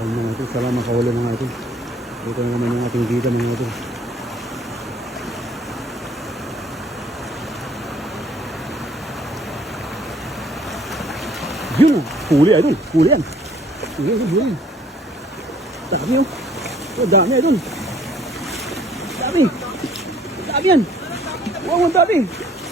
Ayun mga ito, sana makahuli mga ito. Dito na naman yung ating bida mga ito. Yun o, huli idol, huli yan. Huli yan. Dami o. Oh, dami idol. Dami. Dami yan. Wow, ang dami.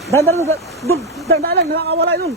Dahan-dahan lang, nakakawala idol.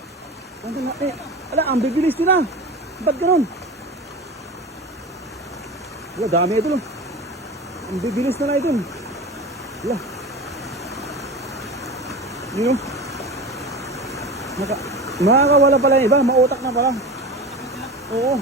Ala, ang bibilis nila. Ba't ganun? Wala, dami idol. Ang bibilis na idol. Wala. Yun o. Nakakawala pala yung iba, mautak na pala. Oo.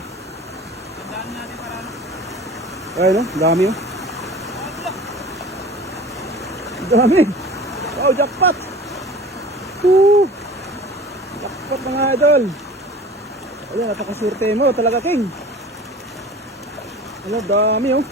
Ayun o, dami o. Dami. Wow, jackpot. Woo! Jackpot mga idol. Ayan, napakaswerte mo talaga, King. Ayan, dami oh.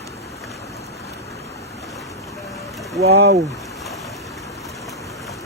Wow.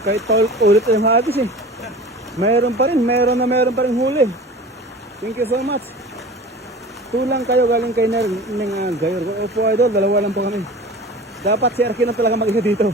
Kahit ulit yung hagis eh. Meron pa rin huli. Thank you so much. Tulang kayo galing kay Neng Gayor. Opo idol, dalawa lang po kami. Dapat si Arkin na talaga mag-isa dito.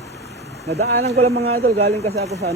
Nadaanan ko lang mga idol, galing kasi ako sa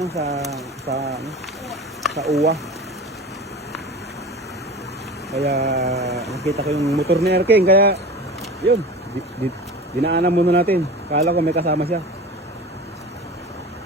sa uwa. Kaya nakita ko yung motor ni Erking, kaya yun, dinaanan muna natin. Kala ko may kasama siya.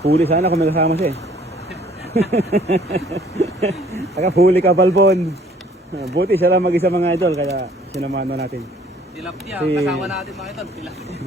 Huli sana kung may kasama siya eh. Huli ka Balbon. Buti siya lang mag-isa mga idol, kaya sinamahan natin. Tilapia, kasama natin mga idol.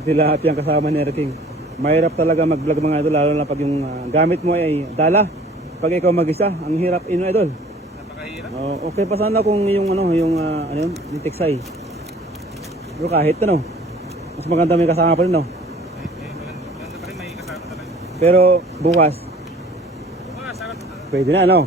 Tilapia ang kasama ni Erking. Mahirap talaga mag-vlog mga idol, lalo na pag yung gamit mo ay dala. Pag ikaw mag-isa, ang hirap idol. Napakahirap. Okay pa sana kung yung yung Teksay. Pero kahit mas maganda may kasama pa rin Maganda pa rin may kasama talaga. Pero bukas, pwede na Oo.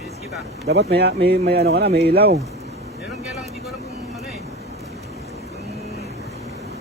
Bilis kita. Dapat may may ilaw. Meron kaya lang, hindi ko alam kung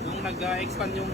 yung nag-expand yung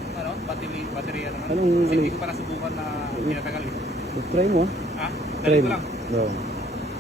baterya naman. Kasi hindi ko pa nasubukan na pinatagal eh. Try mo Ah, Try dali ko mo. lang. Oo.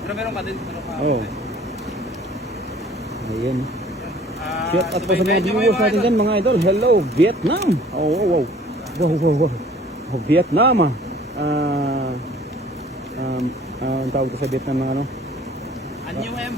Pero meron pa din. Oo. Ayan. Ah, Shout out po sa mga subaybayan nyo viewers kayo, natin dyan mga idol. Hello, Vietnam! Wow. Oh, Vietnam ah. Ang tawag ko sa Vietnam na Anyo M.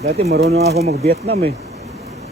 Dati marunong ako mag-Vietnam eh.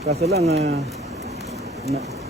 Kaso lang,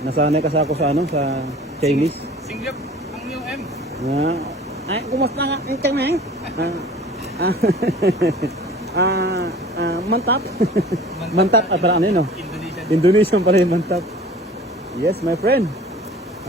nasanay kasi ako sa sa Chinese. Singlap ang Anyo M. Ay, kumusta nga? Intang na Mantap. Mantap at parang Indonesian. Indonesian pa rin, mantap. Yes, my friend.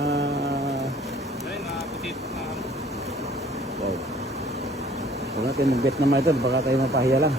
Ayun, putit na Wow. Huwag natin mag-Vietnam idol, baka tayo mapahiya lang.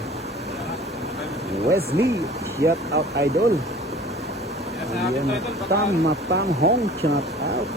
Wesley, shout out idol. Ayan, Tam Pang Hong, shout out.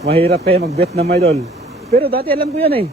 Mahirap pa mag-Vietnam idol. Pero dati alam ko yan eh.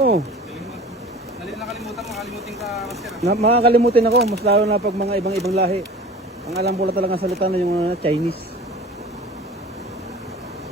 Oh. Makalimutin ka, master. Makakalimutin ako, mas lalo na pag mga ibang lahi. Ang alam ko lang talaga salita na yung Chinese.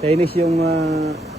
Chinese yung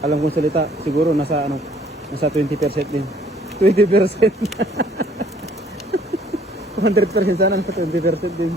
alam kong salita. Siguro nasa 20% din. 20%. 100% sana nasa 20% din.